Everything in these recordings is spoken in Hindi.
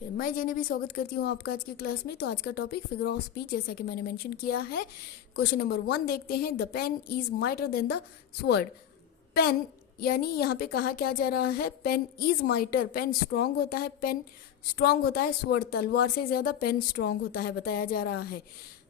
मैं जेने भी स्वागत करती हूँ आपका आज की क्लास में। तो आज का टॉपिक फिगर ऑफ स्पीच, जैसा कि मैंने मेंशन किया है। क्वेश्चन नंबर 1 देखते हैं। The pen is mightier than the sword. Pen यानी यहाँ पे कहा क्या जा रहा है, pen is mightier, pen strong होता है, पेन स्ट्रांग होता है, स्वॉर्ड तलवार से ज़्यादा पेन स्ट्रांग होता है, बताया जा रहा है।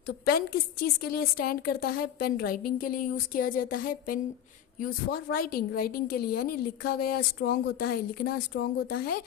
तो पेन किस चीज़ के लिए स्टैंड करता है? पेन राइटिंग के लिए यूज़ किया जाता है। Pen use for writing, writing के लिए, यानी लिखा गया स्ट्रांग होता है, लिखना स्ट्रांग होता है।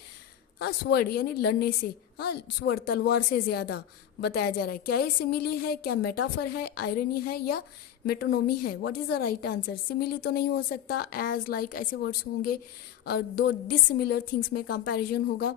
हाँ, स्वॉर्ड यानी लड़ने से, हाँ स्वॉर्ड तलवार से ज़्यादा, बताया जा रहा है। क्या ये सिमिली है, क्या मेटाफर है, आयरनी है या मेट्रोनोमी है? What is the right answer? Simile तो नहीं हो सकता, एज लाइक ऐसे वर्ड्स होंगे और दो डिसिमिलर थिंग्स में कंपैरिजन होगा।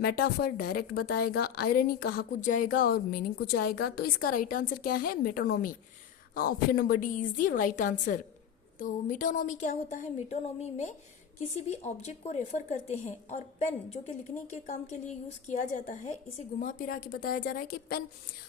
मेटाफर डायरेक्ट बताएगा, आयरनी कहा कुछ जाएगा और मीनिंग कुछ आएगा। तो इसका राइट आंसर क्या है? Metonymy. Option number D is the right answer. तो मेटोनोमी क्या होता है? मेटोनोमी में किसी भी ऑब्जेक्ट को रेफर करते हैं और पेन जो कि लिखने के काम के लिए यूज़ किया जाता है, इसे घुमा फिरा के बताया जा रहा है कि पेन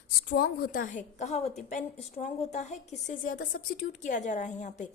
स्ट्रांग होता है। कहावती पेन स्ट्रांग होता है, किससे ज़्यादा सब्सिट्यूट किया जा रहा है यहाँ पे,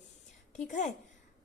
ठीक है।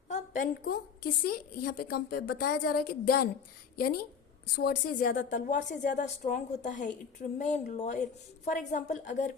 पेन को किसी यहाँ पे कम पे बताया जा रहा है कि देन यानी स्वॉर्ड से ज़्यादा, तलवार से ज़्यादा स्ट्रांग होता है। It remain loyal. For example अगर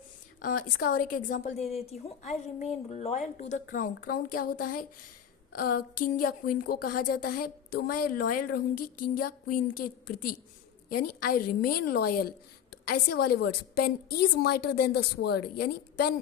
इसका और एक एग्जाम्पल दे देती हूँ। I remain loyal to the crown. Crown क्या होता है? किंग या क्वीन को कहा जाता है। तो मैं लॉयल रहूँगी किंग या क्वीन के प्रति, यानी आई रिमेन लॉयल। तो ऐसे वाले words, pen is mightier than the sword, यानी पेन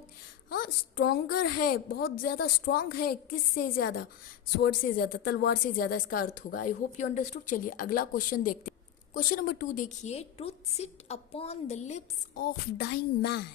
हाँ स्ट्रॉन्गर है, बहुत ज़्यादा स्ट्रांग है, किससे ज़्यादा? स्वॉर्ड से ज़्यादा, तलवार से ज़्यादा, इसका अर्थ होगा। I hope you understood. चलिए अगला क्वेश्चन देखते हैं। क्वेश्चन नंबर 2 देखिए। Truth sit upon the lips of dying man,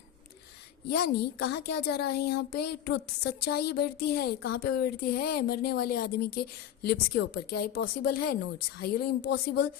यानी कहा क्या जा रहा है यहाँ पे? ट्रुथ, सच्चाई बैठती है, कहाँ पे बैठती है? मरने वाले आदमी के लिप्स के ऊपर। क्या ये पॉसिबल है? No, it's highly impossible.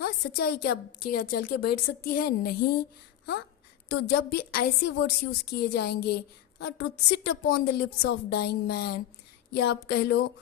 हाँ, सच्चाई क्या क्या चल के बैठ सकती है? नहीं। हाँ, तो जब भी ऐसे वर्ड्स यूज़ किए जाएंगे, truth sit upon the lips of dying man, या आप कह लो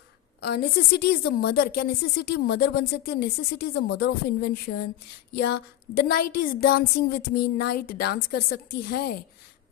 नेसेसिटी इज़ द मदर। क्या नेसेसिटी मदर बन सकती है? Necessity is the mother of invention. या the night is dancing with me, night dance कर सकती है।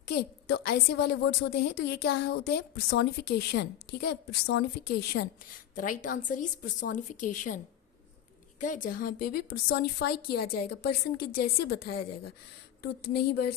ओके, तो ऐसे वाले वर्ड्स होते हैं। तो ये क्या होते हैं? पर्सोनिफिकेशन, ठीक है, personification. The right answer is personification, ठीक है, जहाँ पे भी पर्सोनिफाई किया जाएगा, पर्सन के जैसे बताया जाएगा। ट्रुथ नहीं बैठ,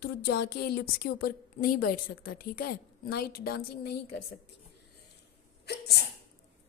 ट्रुथ जाके लिप्स के ऊपर नहीं बैठ सकता, ठीक है, नाइट डांसिंग नहीं कर सकती।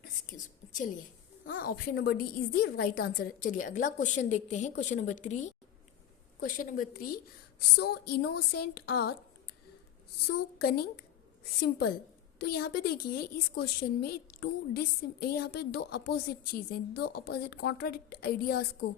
एक्सक्यूज, चलिए, हाँ option number D is the right answer. चलिए अगला क्वेश्चन देखते हैं। Question number 3। Question number 3। So innocent are so cunning simple. तो यहाँ पे देखिए इस क्वेश्चन में यहाँ पे दो अपोजिट चीज़ें, दो अपोजिट कॉन्ट्राडिक्ट आइडियाज़ को,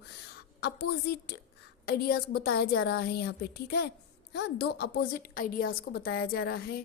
अपोजिट आइडियाज़ बताया जा रहा है यहाँ पे, ठीक है। हाँ, दो अपोजिट आइडियाज़ को बताया जा रहा है।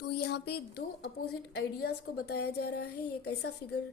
तो यहाँ पे दो अपोजिट आइडियाज़ को बताया जा रहा है। एक ऐसा फिगर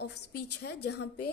ऑफ स्पीच है जहाँ पे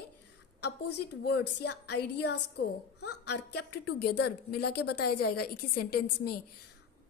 अपोजिट वर्ड्स या आइडियाज़ को हाँ आर केप्ट टुगेदर, मिला के बताया जाएगा, एक ही सेंटेंस में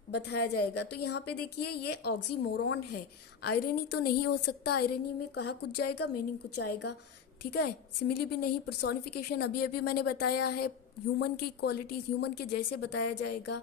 बताया जाएगा। तो यहाँ पे देखिए ये ऑक्सीमोरॉन है, आयरनी तो नहीं हो सकता, आयरनी में कहा कुछ जाएगा, मीनिंग कुछ आएगा, ठीक है। सिमिली भी नहीं। पर्सोनिफिकेशन अभी अभी मैंने बताया है, ह्यूमन की क्वालिटीज़ ह्यूमन के जैसे बताया जाएगा,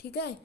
ठीक है।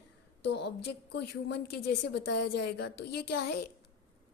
तो ऑब्जेक्ट को ह्यूमन के जैसे बताया जाएगा। तो ये क्या है?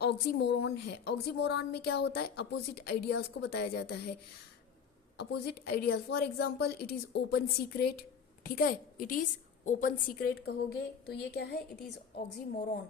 ऑक्सीमोरॉन है। ऑक्सीमोरॉन में क्या होता है? अपोजिट आइडियाज़ को बताया जाता है। Opposite ideas, for example it is open secret, ठीक है, इट इज़ ओपन सीक्रेट कहोगे तो ये क्या है? It is oxymoron.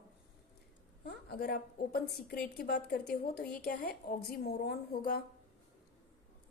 हाँ, अगर आप ओपन सीक्रेट की बात करते हो तो ये क्या है? ऑक्सीमोरॉन होगा,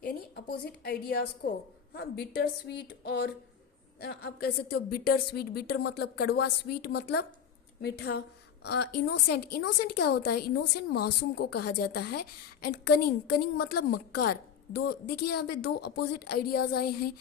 यानी अपोजिट आइडियाज़ को। हाँ, बिटर स्वीट, और आप कह सकते हो बिटर स्वीट, बिटर मतलब कड़वा, स्वीट मतलब मीठा। इनोसेंट, इनोसेंट क्या होता है? इनोसेंट मासूम को कहा जाता है। एंड कनिंग, कनिंग मतलब मक्कार। दो देखिए यहाँ पे दो अपोजिट आइडियाज़ आए हैं,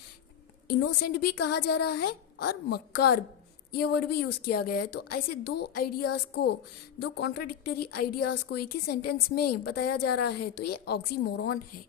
इनोसेंट भी कहा जा रहा है और मक्कार ये वर्ड भी यूज़ किया गया है। तो ऐसे दो आइडियाज़ को, दो कॉन्ट्राडिक्टरी आइडियाज़ को एक ही सेंटेंस में बताया जा रहा है, तो ये ऑक्सीमोरॉन है।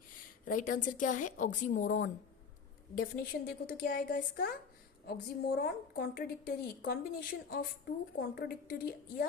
राइट आंसर क्या है? ऑक्सीमोरॉन। डेफिनेशन देखो तो क्या आएगा इसका? Oxymoron, contradictory, combination of two contradictory या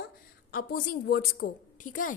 अपोजिंग वर्ड्स को, ठीक है।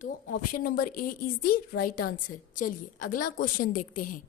तो option number A is the right answer. चलिए अगला क्वेश्चन देखते हैं।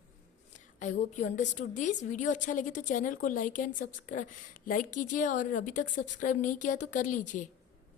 I hope you understood this. Video अच्छा लगे तो चैनल को लाइक कीजिए, और अभी तक सब्सक्राइब नहीं किया तो कर लीजिए,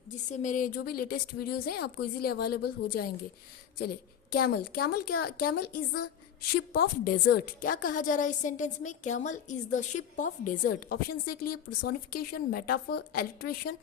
जिससे मेरे जो भी लेटेस्ट वीडियोस हैं आपको इजीली अवेलेबल हो जाएंगे। चलिए, कैमल, कैमल क्या? Camel is ship of desert. क्या कहा जा रहा है इस सेंटेंस में? Camel is the ship of desert. Option देख लिए, पर्सोनिफिकेशन, मेटाफर, एलिट्रेशन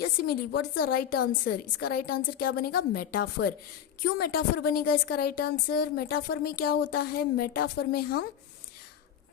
या simile. What is the right answer? इसका राइट आंसर क्या बनेगा? मेटाफर। क्यों मेटाफर बनेगा इसका राइट आंसर? मेटाफर में क्या होता है? मेटाफर में हम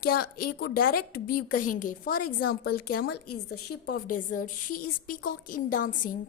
क्या ए को डायरेक्ट बी कहेंगे। For example, camel is the ship of desert, she is peacock in dancing,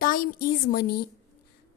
time is money.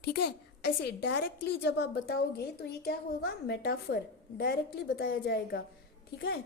ठीक है, ऐसे डायरेक्टली जब आप बताओगे तो ये क्या होगा? मेटाफर, डायरेक्टली बताया जाएगा। ठीक है,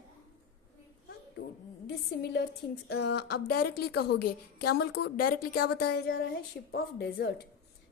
टू डिसिमिलर थिंग्स आप डायरेक्टली कहोगे। कैमल को डायरेक्टली क्या बताया जा रहा है? Ship of desert.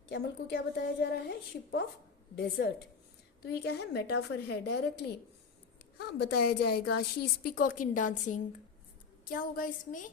कैमल को क्या बताया जा रहा है? Ship of desert. तो ये क्या है? मेटाफर है, डायरेक्टली हाँ बताया जाएगा। She is peacock in dancing. क्या होगा इसमें?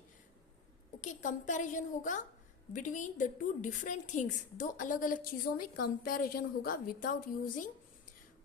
ओके, कंपैरिजन होगा between the two different things. दो अलग अलग चीज़ों में कंपैरिजन होगा without using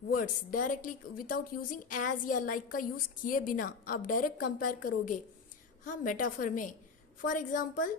words, directly without using as या लाइक का यूज़ किए बिना आप डायरेक्ट कंपेयर करोगे हाँ मेटाफर में। फॉर एग्जाम्पल,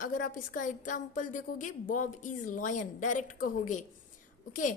अगर आप इसका एग्जाम्पल देखोगे, बॉब इज लॉयन, डायरेक्ट कहोगे। Okay,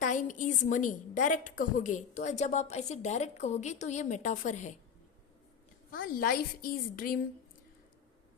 time is money, direct कहोगे। तो जब आप ऐसे डायरेक्ट कहोगे तो ये मेटाफर है। हाँ, लाइफ इज ड्रीम,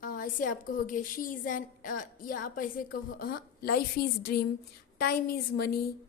ऐसे आप कहोगे। शी इज एन, या आप ऐसे कहो, हाँ life is dream, time is money.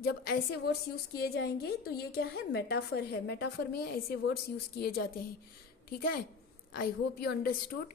जब ऐसे वर्ड्स यूज़ किए जाएंगे तो ये क्या है? मेटाफर है। मेटाफर में ऐसे वर्ड्स यूज़ किए जाते हैं। ठीक है, आई होप यू अंडरस्टूड।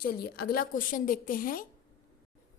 चलिए अगला क्वेश्चन देखते हैं।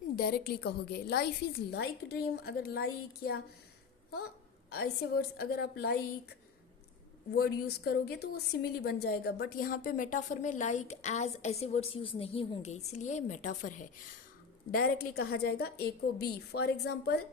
डायरेक्टली कहोगे लाइफ इज लाइक ड्रीम। अगर लाइक या हाँ ऐसे वर्ड्स अगर आप लाइक वर्ड यूज़ करोगे तो वो सिमिली बन जाएगा। बट यहाँ पे मेटाफर में लाइक, एज ऐसे वर्ड्स यूज़ नहीं होंगे, इसलिए मेटाफर है। डायरेक्टली कहा जाएगा ए को B. For example,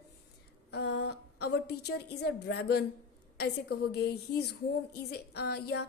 our teacher is a dragon, ऐसे कहोगे। हीज होम इज ए, या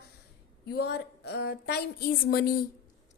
योर टाइम इज मनी।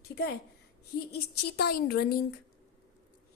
ठीक है, ही इज चीता इन रनिंग,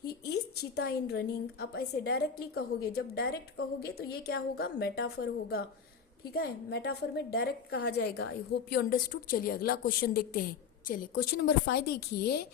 ही इज चीता इन रनिंग। आप ऐसे डायरेक्टली कहोगे। जब डायरेक्ट कहोगे तो ये क्या होगा? मेटाफर होगा। ठीक है, मेटाफर में डायरेक्ट कहा जाएगा। आई होप यू अंडरस्टूड। चलिए अगला क्वेश्चन देखते हैं। चलिए क्वेश्चन नंबर 5 देखिए।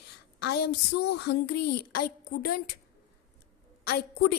I am so hungry, I could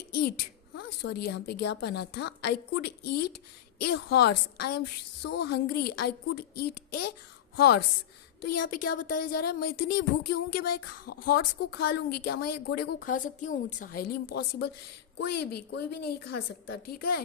ईट, हाँ सॉरी यहाँ पे गैप आना था। I could eat a horse, I am so hungry, I could eat a horse. तो यहाँ पे क्या बताया जा रहा है? मैं इतनी भूखी हूँ कि मैं एक हॉर्स को खा लूँगी। क्या मैं एक घोड़े को खा सकती हूँ? It's highly impossible. कोई भी नहीं खा सकता। ठीक है,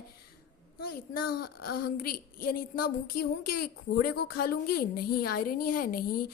हाँ इतना हंग्री यानी इतना भूखी हूँ कि घोड़े को खा लूँगी, नहीं। आयरनी है, नहीं।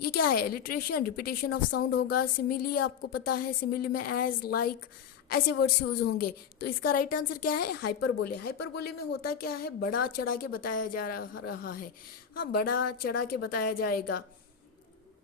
ये क्या है? एलिट्रेशन, रिपीटेशन ऑफ साउंड होगा। सिमिली आपको पता है, सिमिली में एज, लाइक ऐसे वर्ड्स यूज होंगे। तो इसका राइट आंसर क्या है? हाइपरबोले। हाइपरबोले में होता क्या है? बड़ा चढ़ा के बताया जा रहा है। हाँ, बड़ा चढ़ा के बताया जाएगा,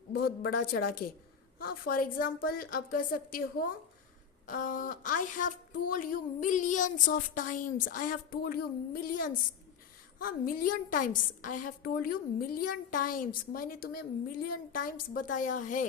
बहुत बड़ा चढ़ा के। हाँ, फॉर एग्जाम्पल आप कह सकते हो, I have told you millions of times, I have told you millions. हाँ, million times, I have told you million times, मैंने तुम्हें मिलियन टाइम्स बताया है।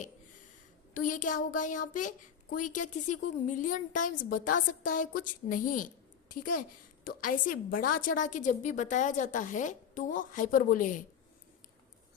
तो ये क्या होगा? यहाँ पे कोई क्या किसी को मिलियन टाइम्स बता सकता है? कुछ नहीं। ठीक है, तो ऐसे बड़ा चढ़ा के जब भी बताया जाता है तो वो हाइपरबोले है।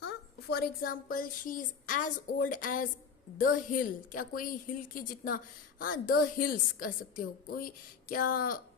हाँ, for example, she is as old as the hill. क्या कोई हिल के जितना, हाँ द हिल्स कह सकते हो। कोई क्या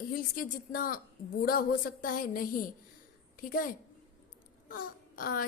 हिल्स के जितना बूढ़ा हो सकता है? नहीं। ठीक है,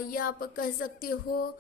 या आप कह सकते हो,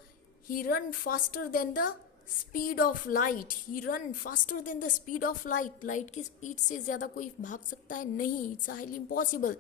he run faster than the speed of light, he run faster than the speed of light. Light की स्पीड से ज़्यादा कोई भाग सकता है? नहीं। It's highly impossible.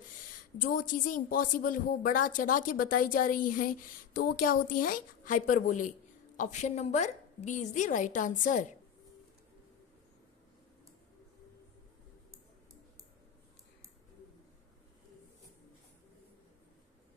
जो चीज़ें इम्पॉसिबल हो, बड़ा चढ़ा के बताई जा रही हैं, तो वो क्या होती हैं? Hyperbole. Option number B is the right answer.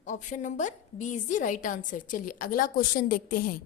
Option number B is the right answer. चलिए अगला क्वेश्चन देखते हैं।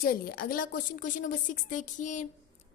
चलिए अगला क्वेश्चन, क्वेश्चन नंबर 6 देखिए।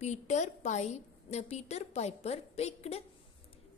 Peter Piper picked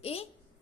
A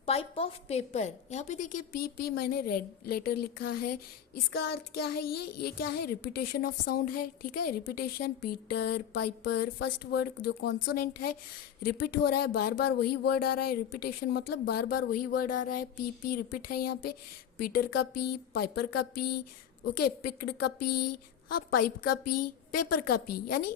pipe of paper. यहाँ पे देखिए पी मैंने रेड लेटर लिखा है। इसका अर्थ क्या है? ये क्या है? रिपीटेशन ऑफ साउंड है। ठीक है, repetition. Peter Piper, first word जो कॉन्सोनेंट है रिपीट हो रहा है, बार बार वही वर्ड आ रहा है। रिपीटेशन मतलब बार बार वही वर्ड आ रहा है। पी रिपीट है यहाँ पे। पीटर का पी, पाइपर का पी, ओके, पिक्ड का पी, हाँ पाइप का पी, पेपर का पी, यानी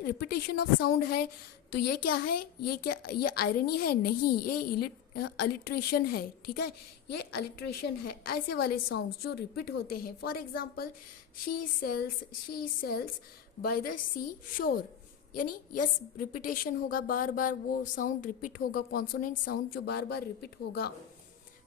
रिपीटेशन ऑफ साउंड है। तो ये क्या है? ये क्या, ये आयरनी है? नहीं। ये अलिट्रेशन है, ठीक है, ये अलिट्रेशन है। ऐसे वाले साउंड्स जो रिपीट होते हैं, for example she sells by the sea shore, यानी यस रिपीटेशन होगा, बार बार वो साउंड रिपीट होगा, कॉन्सोनेंट साउंड जो बार बार रिपीट होगा,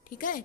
ठीक है।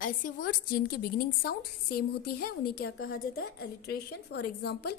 ऐसे वर्ड्स जिनकी बिगिनिंग साउंड सेम होती है उन्हें क्या कहा जाता है, alliteration. For example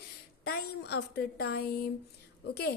time after time, okay,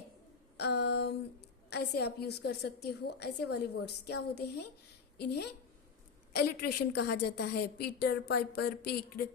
ऐसे आप यूज़ कर सकते हो। ऐसे वाले वर्ड्स क्या होते हैं, इन्हें एलिट्रेशन कहा जाता है। Peter, Piper, picked,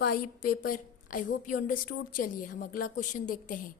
pipe, paper. I hope you understood. चलिए हम अगला क्वेश्चन देखते हैं।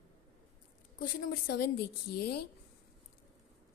क्वेश्चन नंबर 7 देखिए,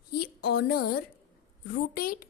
he honour rooted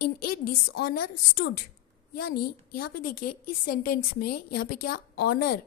in a dishonour stood, यानी यहाँ पे देखिए इस सेंटेंस में यहाँ पे क्या, ऑनर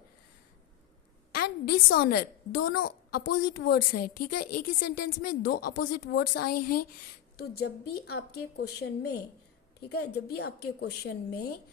एंड डिसऑनर दोनों अपोजिट वर्ड्स हैं, ठीक है। एक ही सेंटेंस में दो अपोजिट वर्ड्स आए हैं। तो जब भी आपके क्वेश्चन में, ठीक है, जब भी आपके क्वेश्चन में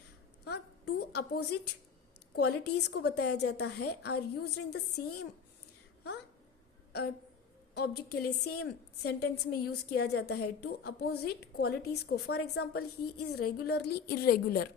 हाँ टू अपोजिट क्वालिटीज़ को बताया जाता है, are used in the same object के लिए सेम सेंटेंस में यूज़ किया जाता है टू अपोजिट क्वालिटीज़ को। For example he is regularly irregular,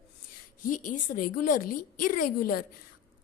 he is regularly irregular,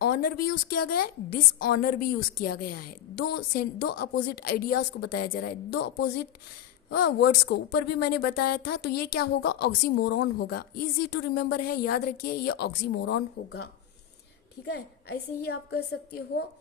ऑनर भी यूज़ किया गया है, डिसऑनर भी यूज़ किया गया है। दो अपोजिट आइडियाज़ को बताया जा रहा है, दो अपोजिट वर्ड्स को। ऊपर भी मैंने बताया था, तो ये क्या होगा, ऑक्सीमोरॉन होगा। इजी टू रिमेंबर है, याद रखिए, ये ऑक्सीमोरॉन होगा, ठीक है। ऐसे ही आप कह सकते हो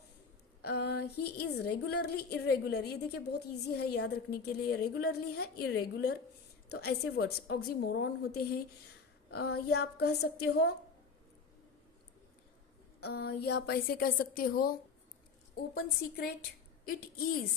ही इज़ रेगुलरली इरेगुलर, ये देखिए बहुत इजी है याद रखने के लिए, रेगुलरली है, इरेगुलर, तो ऐसे वर्ड्स ऑक्सीमोरॉन होते हैं। या आप कह सकते हो, या आप ऐसे कह सकते हो, ओपन सीक्रेट इट इज़,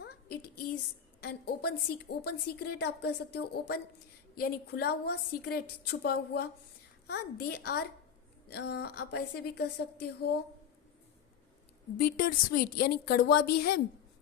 हाँ it is an open secret आप कह सकते हो। ओपन यानी खुला हुआ, सीक्रेट छुपा हुआ, हाँ दे आर, आप ऐसे भी कह सकते हो। बिटर स्वीट यानी कड़वा भी है,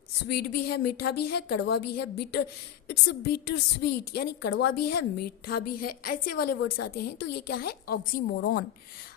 स्वीट भी है, मीठा भी है, कड़वा भी है। Bitter, it's a bitter sweet यानी कड़वा भी है, मीठा भी है। ऐसे वाले वर्ड्स आते हैं, तो ये क्या है, oxymoron.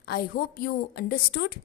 I hope you understood.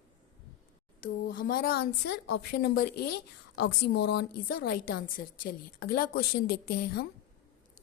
तो हमारा answer option number A, oxymoron is a right answer. चलिए अगला क्वेश्चन देखते हैं हम।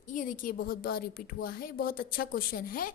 ये देखिए बहुत बार रिपीट हुआ है, बहुत अच्छा क्वेश्चन है।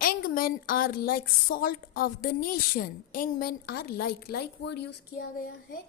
Young man are like salt of the nation. Young man are like word use किया गया है।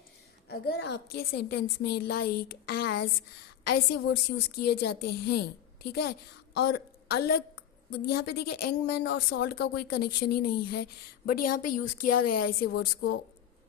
अगर आपके सेंटेंस में लाइक, एज ऐसे वर्ड्स यूज़ किए जाते हैं, ठीक है, और अलग यहाँ पे देखिए यंग मैन और सॉल्ट का कोई कनेक्शन ही नहीं है, बट यहाँ पे यूज़ किया गया है ऐसे वर्ड्स को,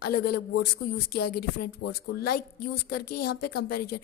अलग अलग वर्ड्स को यूज़ किया गया, डिफरेंट वर्ड्स को लाइक यूज़ करके यहाँ पे comparison,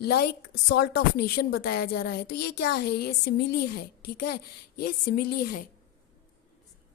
like salt of nation बताया जा रहा है। तो ये क्या है, ये सिमिली है, ठीक है, ये सिमिली है।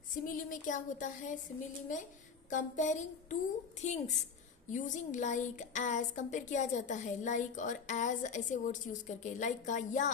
सिमिली में क्या होता है, सिमिली में comparing two things using like, as compare किया जाता है, लाइक और एज ऐसे वर्ड्स यूज करके, लाइक का या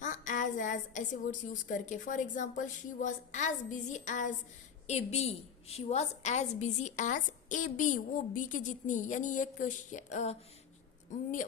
हाँ एज ऐसे वर्ड्स यूज करके। For example she was as busy as a bee, she was as busy as a bee, वो बी के जितनी यानी एक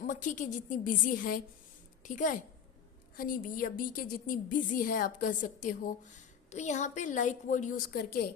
मक्खी के जितनी बिजी है, ठीक है, हनी बी या बी के जितनी बिजी है आप कह सकते हो। तो यहाँ पे लाइक वर्ड यूज़ करके,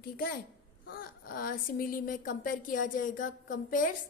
ठीक है, हाँ सिमिली में कंपेयर किया जाएगा, कंपेयर्स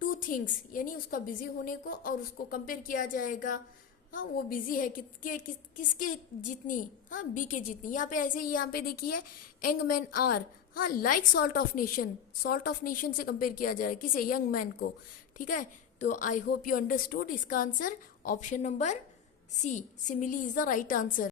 टू थिंग्स यानी उसका बिजी होने को और उसको कंपेयर किया जाएगा, हाँ वो बिजी है किसके जितनी, हाँ बी के जितनी। यहाँ पे ऐसे ही यहाँ पे देखिए यंग मैन आर, हाँ like salt of nation, salt of nation से कंपेयर किया जा रहा है किसे, यंग मैन को, ठीक है। तो आई होप यू अंडरस्टूड। इसका answer option number C, simile is the right answer,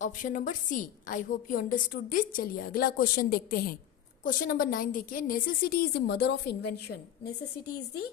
option number C. I hope you understood this. चलिए अगला क्वेश्चन देखते हैं। क्वेश्चन नंबर 9 देखिए, necessity is the mother of invention. Necessity is the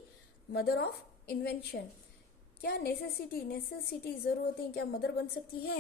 mother of invention. क्या नेसेसिटी ज़रूरतें क्या मदर बन सकती है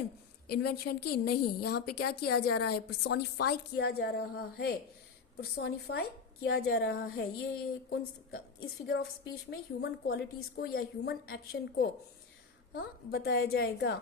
इन्वेंशन की? नहीं। यहाँ पे क्या किया जा रहा है, पर्सोनिफाई किया जा रहा है, पर्सोनिफाई किया जा रहा है। ये कौन, इस फिगर ऑफ स्पीच में ह्यूमन क्वालिटीज़ को या ह्यूमन एक्शन को बताया जाएगा।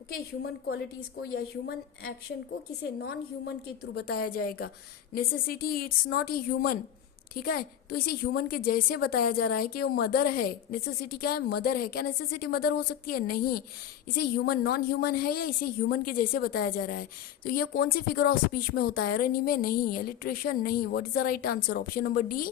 ओके, ह्यूमन क्वालिटीज़ को या ह्यूमन एक्शन को किसे, नॉन ह्यूमन के थ्रू बताया जाएगा। Necessity it's not a human, ठीक है, तो इसे ह्यूमन के जैसे बताया जा रहा है कि वो मदर है। नेसेसिटी क्या है, मदर है। क्या नेसेसिटी मदर हो सकती है? नहीं। इसे ह्यूमन, नॉन ह्यूमन है या इसे ह्यूमन के जैसे बताया जा रहा है। तो ये कौन सी फिगर ऑफ स्पीच में होता है? रनी में नहीं, एलिट्रेशन नहीं। What is the right answer? Option number D,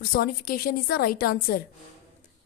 personification is the right answer.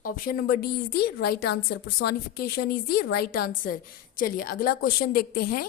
Option number D is the right answer, personification is the right answer. चलिए अगला क्वेश्चन देखते हैं।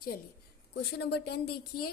चलिए क्वेश्चन नंबर 10 देखिए।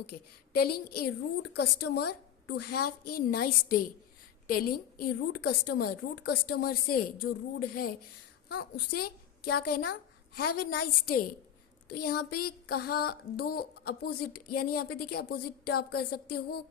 Okay, telling a rude customer to have a nice day. Telling a rude customer से जो रूड है, हाँ, उसे क्या कहना, हैव ए नाइस डे। तो यहाँ पे कहा दो अपोजिट, यानी यहाँ पे देखिए अपोजिट आप कर सकते हो।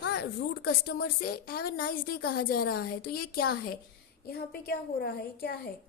हाँ, रूड कस्टमर से हैव ए नाइस डे कहा जा रहा है, तो ये क्या है, यहाँ पे क्या हो रहा है, क्या है,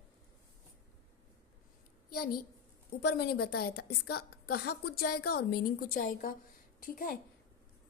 यानी ऊपर मैंने बताया था इसका कहा कुछ जाएगा और मीनिंग कुछ आएगा। ठीक है,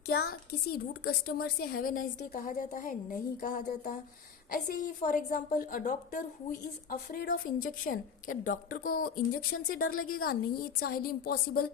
क्या किसी रूड कस्टमर से हैव ए नाइस डे कहा जाता है? नहीं कहा जाता। ऐसे ही for example a doctor who is afraid of injection, क्या डॉक्टर को इंजेक्शन से डर लगेगा? नहीं, इट्स हाईली इम्पॉसिबल,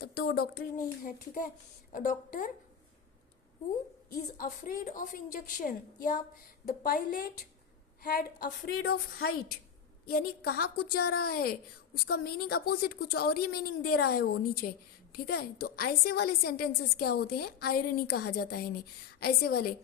तब तो वो डॉक्टर ही नहीं है। ठीक है, a doctor who is afraid of injection, या the pilot had afraid of height, यानी कहाँ कुछ जा रहा है, उसका मीनिंग अपोजिट कुछ और ही मीनिंग दे रहा है वो नीचे। ठीक है, तो ऐसे वाले सेंटेंसेस क्या होते हैं, आयरनी कहा जाता है इन्हें, ऐसे वाले।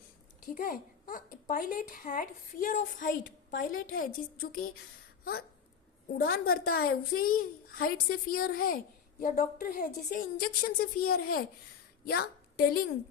ठीक है, हाँ, pilot had fear of height, pilot है जिस जो कि हाँ उड़ान भरता है उसे ही हाइट से फियर है, या डॉक्टर है जिसे इंजेक्शन से फियर है, या टेलिंग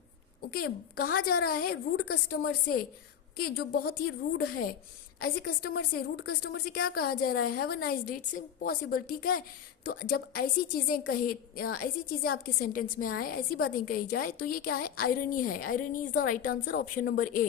ओके कहा जा रहा है रूड कस्टमर से, ओके जो बहुत ही रूड है, ऐसे कस्टमर से, रूड कस्टमर से क्या कहा जा रहा है, have a nice day, it's impossible. ठीक है, तो जब ऐसी चीज़ें कहे, ऐसी चीज़ें आपके सेंटेंस में आए, ऐसी बातें कही जाए, तो ये क्या है, आयरनी है। Irony is the right answer, option number A.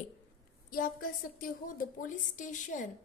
या आप कह सकते हो the police station,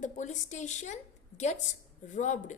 the police station gets robbed,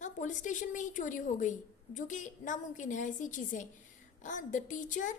हाँ पुलिस स्टेशन में ही चोरी हो गई, जो कि नामुमकिन है ऐसी चीज़ें। The teacher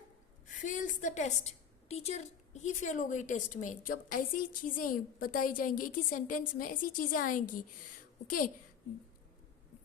fails the test, teacher ही फेल हो गई टेस्ट में। जब ऐसी चीज़ें बताई जाएंगी एक ही सेंटेंस में, ऐसी चीज़ें आएंगी, ओके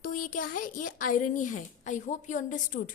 तो ये क्या है, ये आयरनी है। I hope you understood.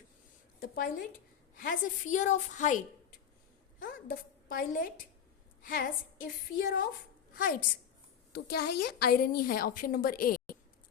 The pilot has a fear of height, हाँ the pilot has a fear of heights, तो क्या है, ये आयरनी है, option number A.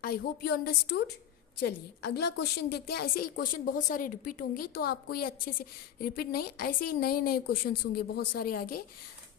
I hope you understood. चलिए अगला क्वेश्चन देखते हैं। ऐसे ही क्वेश्चन बहुत सारे रिपीट होंगे, तो आपको ये अच्छे से, रिपीट नहीं, ऐसे ही नए नए क्वेश्चन होंगे बहुत सारे आगे,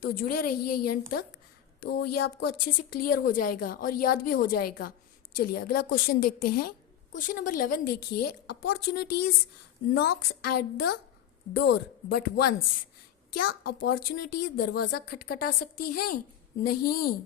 तो जुड़े रहिए एंड तक, तो ये आपको अच्छे से क्लियर हो जाएगा और याद भी हो जाएगा। चलिए अगला क्वेश्चन देखते हैं। क्वेश्चन नंबर 11 देखिए। Opportunities knocks at the door but once, क्या अपॉर्चुनिटीज दरवाज़ा खटखटा सकती हैं? नहीं,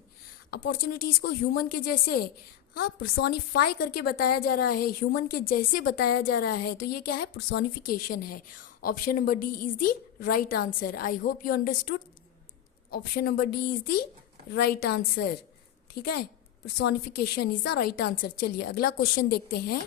अपॉर्चुनिटीज़ को ह्यूमन के जैसे, हाँ पर्सोनिफाई करके बताया जा रहा है, ह्यूमन के जैसे बताया जा रहा है, तो ये क्या है, पर्सोनिफिकेशन है। Option number D is the right answer. I hope you understood. Option number D is the right answer. ठीक है, personification is the right answer. चलिए अगला क्वेश्चन देखते हैं।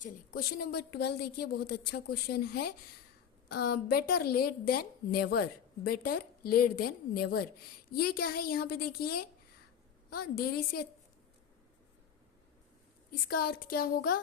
चलिए क्वेश्चन नंबर 12 देखिए, बहुत अच्छा क्वेश्चन है। Better late than never, better late than never, ये क्या है, यहाँ पे देखिए, हाँ देरी से, इसका अर्थ क्या होगा,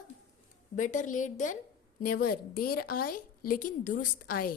बेटर लेट देन नेवर, देर आए लेकिन दुरुस्त आए।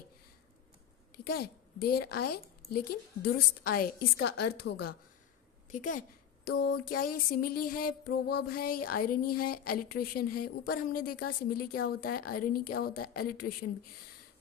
ठीक है, देर आए लेकिन दुरुस्त आए, इसका अर्थ होगा। ठीक है, तो क्या ये सिमिली है, प्रोवर्ब है, या आयरनी है, एलिट्रेशन है? ऊपर हमने देखा सिमिली क्या होता है, आयरनी क्या होता है, एलिट्रेशन भी,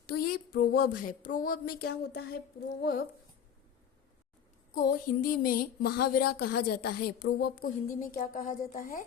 तो ये प्रोवर्ब है। प्रोवर्ब में क्या होता है, प्रोवर्ब को हिंदी में महावरा कहा जाता है। प्रोवर्ब को हिंदी में क्या कहा जाता है,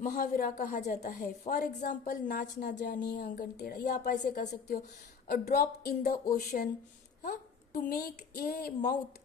महावरा कहा जाता है। फॉर एग्जाम्पल, नाच ना जाने आंगन टेढ़ा, या आप ऐसे कर सकते हो, a drop in the ocean, हाँ to make a mouth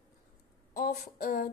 of,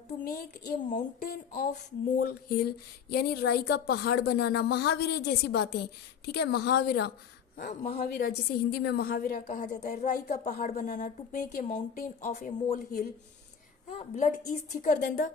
to make a mountain of molehill, यानी राई का पहाड़ बनाना, महावीरे जैसी बातें। ठीक है, महावीरा, हाँ महावीरा जिसे हिंदी में महावीरा कहा जाता है, राई का पहाड़ बनाना, to make a mountain of a molehill. हाँ, blood is thicker than the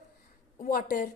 water,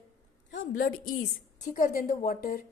हाँ blood is thicker than the water.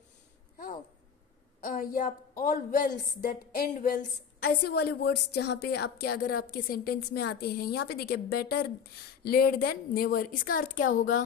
हाँ, या all wells that end wells, ऐसे वाले वर्ड्स जहाँ पे आपके, अगर आपके सेंटेंस में आते हैं। यहाँ पे देखिए, बेटर लेट देन नेवर, इसका अर्थ क्या होगा,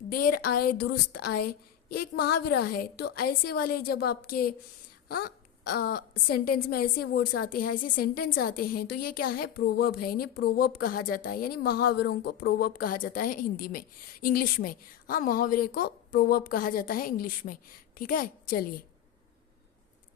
देर आए दुरुस्त आए, ये एक महावरा है। तो ऐसे वाले जब आपके सेंटेंस में ऐसे वर्ड्स आते हैं, ऐसे सेंटेंस आते हैं, तो ये क्या है, प्रोवर्ब है, इन्हें प्रोवर्ब कहा जाता है, यानी महावरों को प्रोवर्ब कहा जाता है हिंदी में, इंग्लिश में। हाँ, महावरे को प्रोवर्ब कहा जाता है इंग्लिश में। ठीक है, चलिए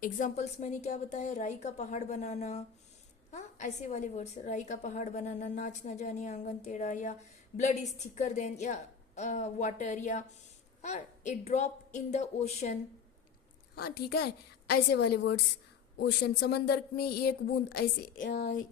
एग्जाम्पल्स मैंने क्या बताया, राई का पहाड़ बनाना, हाँ, ऐसे वाले वर्ड्स, राई का पहाड़ बनाना, नाच ना जाने आंगन टेढ़ा, या ब्लड इज थिकर देन, या वाटर, या हाँ ए ड्रॉप इन द ओशन। हाँ ठीक है, ऐसे वाले वर्ड्स, ओशन समंदर में एक बूंद, ऐसे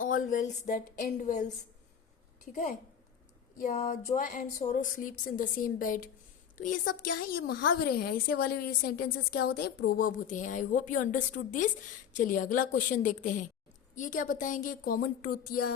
all wells that end wells, ठीक है, या joy and sorrow sleeps in the same bed. तो ये सब क्या है, ये मुहावरे हैं। ऐसे वाले ये सेंटेंसेस क्या होते हैं, प्रोवर्ब होते हैं। I hope you understood this. चलिए अगला क्वेश्चन देखते हैं। ये क्या बताएंगे, कॉमन ट्रूथ, या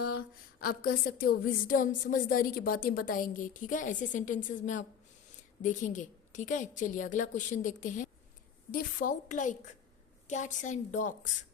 आप कह सकते हो विजडम, समझदारी की बातें बताएंगे, ठीक है, ऐसे सेंटेंसेस में आप देखेंगे, ठीक है। चलिए अगला क्वेश्चन देखते हैं। They fought like cats and dogs.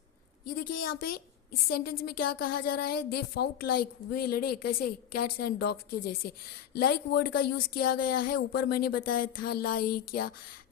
ये देखिए यहाँ पे इस सेंटेंस में क्या कहा जा रहा है, दे फाउट लाइक, वे लड़े कैसे, कैट्स एंड डॉग्स के जैसे। लाइक वर्ड का यूज़ किया गया है, ऊपर मैंने बताया था लाइक या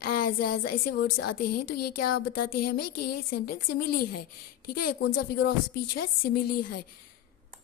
एज ऐसे वर्ड्स आते हैं। तो ये क्या बताते हैं हमें कि ये सेंटेंस सिमिली है, ठीक है। ये कौन सा फिगर ऑफ स्पीच है, सिमिली है,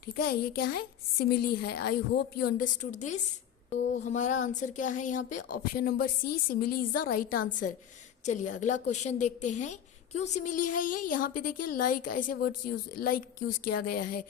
ठीक है, ये क्या है, सिमिली है। I hope you understood this. तो हमारा आंसर क्या है यहाँ पे, option number C, simile is the right answer. चलिए अगला क्वेश्चन देखते हैं। क्यों सिमिली है ये, यहाँ पे देखिए लाइक ऐसे वर्ड्स यूज किया गया है।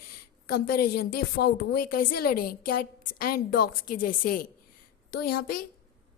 कंपैरिजन, दे फाउट, वो कैसे लड़े, कैट्स एंड डॉग्स के जैसे। तो यहाँ पे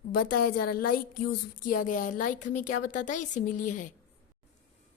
बताया जा रहा है लाइक यूज किया गया है। लाइक हमें क्या बताता है, ये सिमिली है।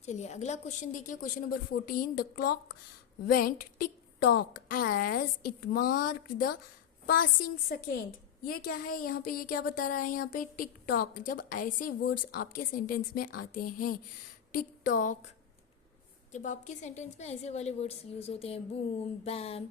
चलिए अगला क्वेश्चन देखिए, question number 14। The clock went tick tock as it mark the passing second. ये क्या है, यहाँ पे ये क्या बता रहा है, यहाँ पे टिक टॉक। जब ऐसे वर्ड्स आपके सेंटेंस में आते हैं, टिक टॉक, जब आपके सेंटेंस में ऐसे वाले वर्ड्स यूज होते हैं, बूम बैम,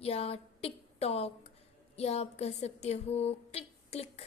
या टिक टॉक, या आप कह सकते हो क्लिक क्लिक,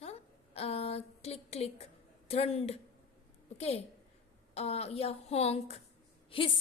हाँ क्लिक क्लिक, थ्रंड, ओके, या हॉन्क, हिस,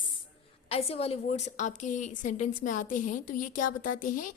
ऐसे वाले वर्ड्स आपके सेंटेंस में आते हैं। तो ये क्या बताते हैं,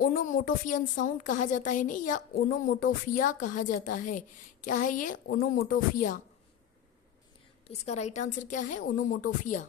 ओनोमोटोफियन साउंड कहा जाता है, नहीं, या ओनोमोटोफिया कहा जाता है। क्या है ये, ओनोमोटोफिया। तो इसका राइट आंसर क्या है, onomatopoeia.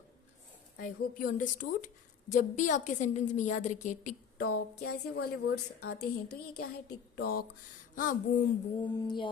I hope you understood. जब भी आपके सेंटेंस में याद रखिए टिक टॉक, क्या ऐसे वाले वर्ड्स आते हैं, तो ये क्या है, टिक टॉक, हाँ बूम बूम, या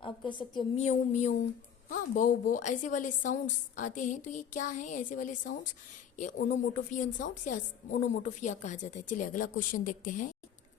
आप कह सकते हो म्यू म्यू, हाँ बो बो, ऐसे वाले साउंड्स आते हैं। तो ये क्या है, ऐसे वाले साउंड्स, ये ओनोमोटोफियन साउंड्स या ओनोमोटोफिया कहा जाता है। चलिए अगला क्वेश्चन देखते हैं।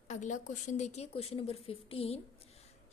अगला क्वेश्चन देखिए, question number 15।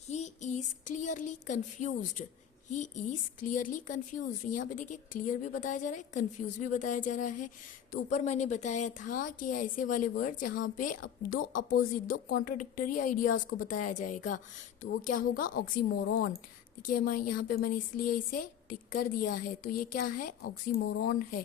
He is clearly confused. He is clearly confused, यहाँ पे देखिए क्लियर भी बताया जा रहा है, कन्फ्यूज भी बताया जा रहा है। तो ऊपर मैंने बताया था कि ऐसे वाले वर्ड जहाँ पे दो अपोजिट, दो कॉन्ट्राडिक्टरी आइडियाज़ को बताया जाएगा, तो वो क्या होगा, ऑक्सीमोरॉन। देखिए मैं यहाँ पे मैंने इसलिए इसे टिक कर दिया है। तो ये क्या है, ऑक्सीमोरॉन है,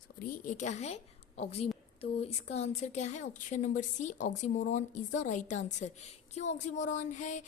सॉरी ये क्या है, ऑक्सी। तो इसका आंसर क्या है, option number C, oxymoron is the right answer. क्यों ऑक्सीमोरॉन है,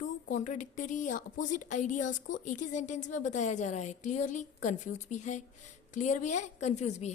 टू कॉन्ट्राडिक्टरी या अपोजिट आइडियाज़ को एक ही सेंटेंस में बताया जा रहा है। क्लियरली कंफ्यूज भी है, क्लियर भी है, कंफ्यूज भी है।